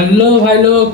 Hello ভাই লোক,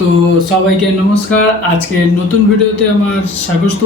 তো সবাইকে নমস্কার। আজকে নতুন ভিডিওতে আমার স্বাগত।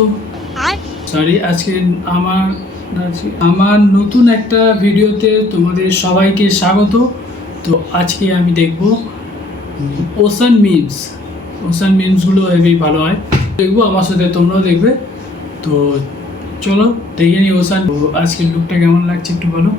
আজকে আমার আমার নতুন একটা ভিডিওতে তোমাদের সবাইকে স্বাগত। তো আজকে আমি দেখব ওশান মিমসগুলো হেবি ভালো হয়, দেখবো আমার সাথে তোমরাও দেখবে। তো চলো দেখে নিই ওশান। আজকের লুকটা কেমন লাগছে একটু বলো।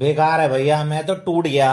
बेकार है भैया, मैं तो टूट गया।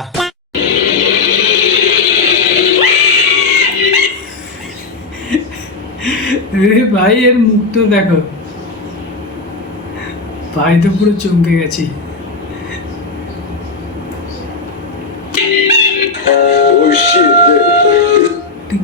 ভাই এর মুখ তো দেখো, ভাই তো পুরো চমকে গেছি।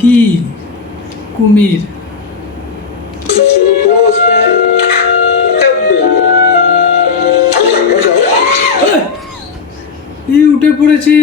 কি কুমির? এই উঠে পড়েছে।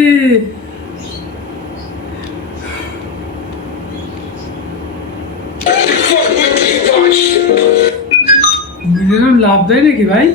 কুমিরেরও লাভ দেয় নাকি ভাই?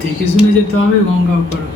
দেখে শুনে যেতে হবে। গঙ্গা পাড়া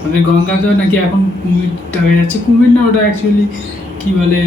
মানে গঙ্গাতে নাকি এখন কুমির দেখা যাচ্ছে। কুমির না, ওটা অ্যাকচুয়ালি কি বলে,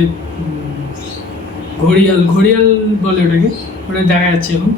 ঘড়িয়াল বলে ওটাকে। ওটা দেখা যাচ্ছে এখন।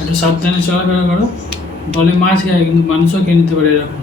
একটু সাবধানে চলাফেরা করো। বলে মাছ খায়, কিন্তু মানুষও খেয়ে নিতে পারে এরকম।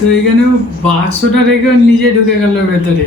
তো এখানে বাক্সটা রেখে নিজে ঢুকে গেল ভেতরে।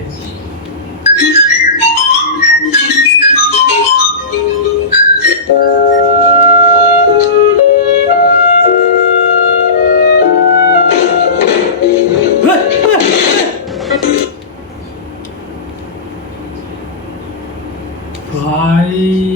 ভাই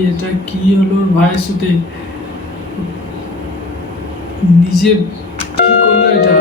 এটা কি হলো? ভাইয়ের সাথে নিজে কি করলো এটা?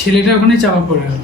ছেলেটা ওখানে চাপা পড়ে গেল।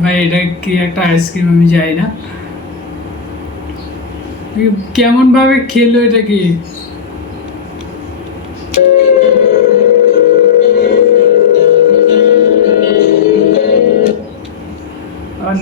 ভাই এটা কি একটা আইসক্রিম? আমি যাই না কেমন ভাবে খেলো এটা কি?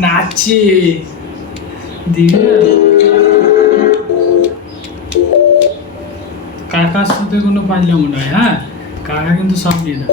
নাচছে কাকার সাথে কোনো পাজলামো নয়। হ্যাঁ, কাকা কিন্তু সব নিয়ে না।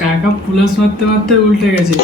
কাকা পুলাস মারতে মারতে উল্টে গেছে।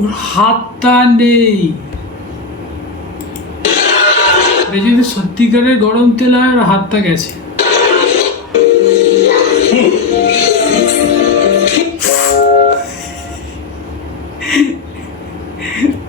ওর হাতটা নেই। যদি সত্যিকারের গরম তেল হয়, আর হাতটা গেছে।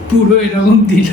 পুরো এরকম দিল।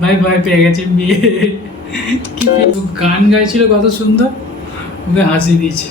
ভাই ভাই পেয়ে গেছে বিয়ে। কি গান গাইছিল কত সুন্দর, ওকে হাসি দিয়েছে।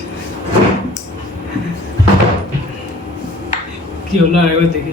কি হলো আরেকবার দেখে।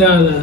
দাদা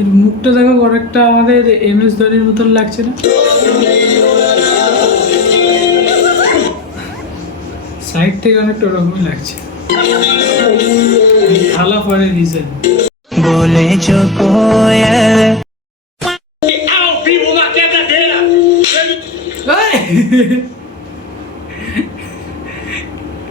এর মুখটা দেখো, অনেকটা আমাদের MS ধোনির মতন লাগছে না? সাইড থেকে অনেকটা ওরকমই লাগছে। খালা পরে দিয়েছেন বলে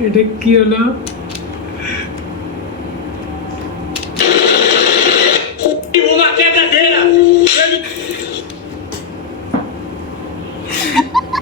এটা কি হলো?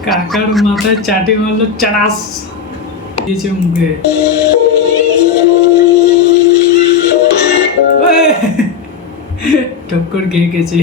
কাকার মাথায় চাটি মারলো, চারাস দিয়েছে মুখে। টক্কর খেয়ে গেছে।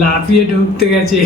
লাফিয়ে ঢুকতে গেছে।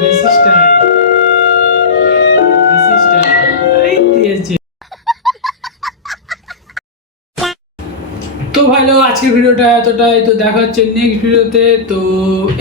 বেশি স্টাইল, বেশি স্টাইল। এই দিয়েছে। তো ভাই লোক, আজকের ভিডিওটা এতটাই। তো দেখা হচ্ছে নেক্সট ভিডিওতে। তো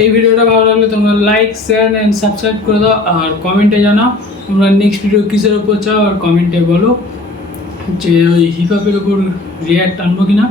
এই ভিডিওটা ভালো লাগলে তোমরা লাইক, শেয়ার অ্যান্ড সাবস্ক্রাইব করে দাও। আর কমেন্টে জানাও তোমরা নেক্সট ভিডিও কিসের ওপর চাও, আর কমেন্টে বলো যে ওই হিপহপের ওপর রিয়্যাক্ট আনবো কিনা।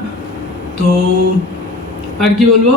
তো আর কি বলবো,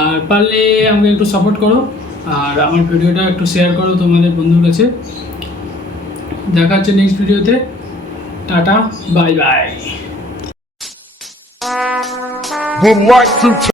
আর পারলে আমাকে একটু সাপোর্ট করো, আর আমার ভিডিওটা একটু শেয়ার করো তোমাদের বন্ধুর কাছে। দেখা হচ্ছে নেক্সট ভিডিওতে। Tata, bye bye. Would like to